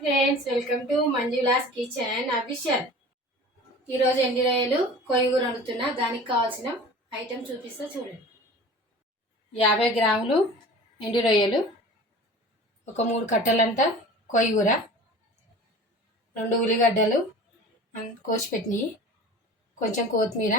Friends, welcome to Manjula's kitchen official. ఈరోజు ఎండి రొయ్యలు కొయ్యూర వండుతున్నా. దానికి కావాల్సిన ఐటెం చూపిస్తా చూడండి. 50 గ్రాములు ఎండి రొయ్యలు, ఒక 3 కట్టలంట కొయ్యూర, 2 ఉల్లిగడ్డలు కోసిపెట్టినవి, కొంచెం కొత్తిమీర,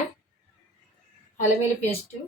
అల్లం వెల్లుల్లి పేస్టు,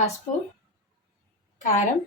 పసుపు, కారం,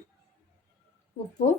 ఉప్పు,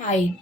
ఆయిల్.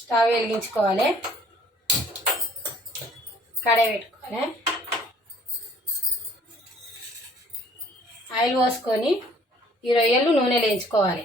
స్టవ్ వెలిగించుకోవాలి, కడాయి పెట్టుకోవాలి, ఆయిల్ పోసుకొని ఈ రొయ్యలు నూనెలో వేయించుకోవాలి.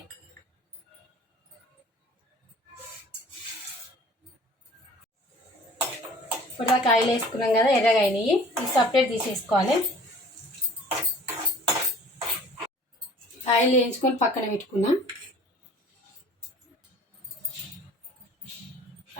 ఇప్పటిదాకా ఆయిల్ వేసుకున్నాం కదా, ఎర్రగా అయినాయి. ఇది సపరేట్ తీసేసుకోవాలి. ఆయిల్ వేయించుకొని పక్కన పెట్టుకున్నాం.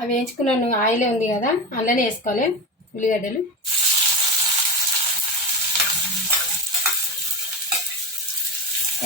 అవి వేయించుకున్న ఆయిలే ఉంది కదా, అందులోనే వేసుకోవాలి ఉల్లిగడ్డలు.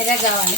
ఎర్రగా కావాలి.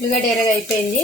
ఉల్లిగడ్డ ఎర్రగా అయిపోయింది.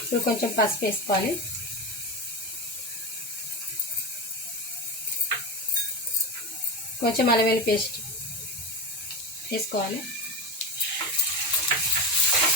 ఇప్పుడు కొంచెం పసుపు వేసుకోవాలి, కొంచెం అల్లం వెల్లుల్లి పేస్ట్ వేసుకోవాలి,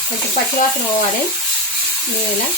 కొంచెం పచ్చివాసన పోవాలి నూనెలో.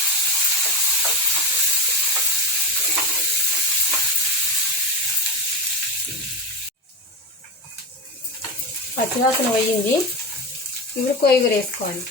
పచ్చివాసన పోయింది. ఇప్పుడు కొయ్యూర వేసుకోవాలి.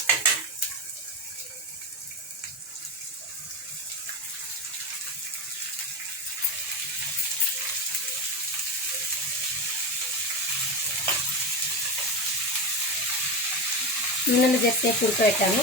నూనెలో చెప్తే ఉడకబెట్టాను.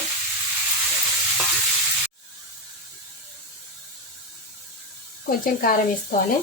కొంచెం కారం వేసుకోవాలి,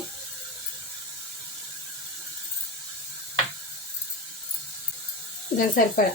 దానికి సరిపడా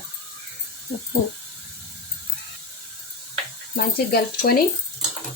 ఉప్పు. మంచిగా కలుపుకొని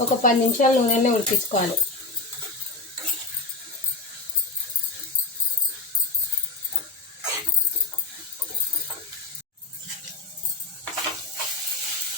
ఒక 10 నిమిషాలు నూనెలో ఉడికించుకోవాలి.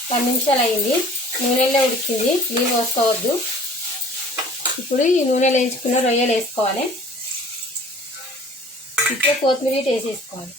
పది నిమిషాలు అయింది, నూనెలో ఉడికింది. నీళ్ళు పోసుకోవద్దు. ఇప్పుడు ఈ నూనెలో వేయించుకున్న రొయ్యలు వేసుకోవాలి. ఇప్పుడు కొత్తిమీర వేసేసుకోవాలి.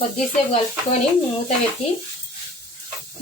కొద్దిసేపు కలుపుకొని మూత పెట్టి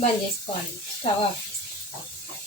బంద్ చేసుకోవాలి. స్టవ్ ఆఫ్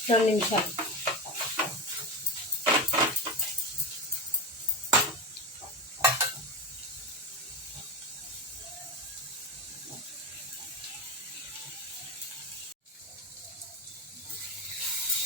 2 నిమిషాలు.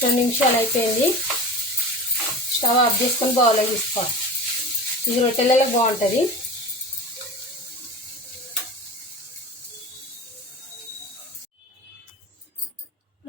రెండు నిమిషాలు అయిపోయింది. స్టవ్ ఆఫ్ చేసుకొని బౌల్లో తీసుకోవాలి. ఇది రొట్టెలలో బాగుంటుంది.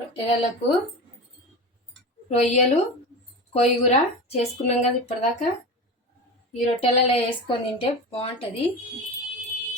రొట్టెలకు రొయ్యలు కొయ్యూర చేసుకున్నాం కదా ఇప్పటిదాకా. ఈ రొట్టెలలో వేసుకొని తింటే బాగుంటుంది.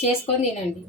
చేసుకొని తినండి.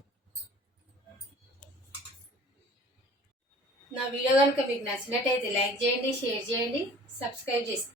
నా వీడియో కనుక మీకు నచ్చినట్టయితే లైక్ చేయండి, షేర్ చేయండి, సబ్స్క్రైబ్ చేసుకోండి.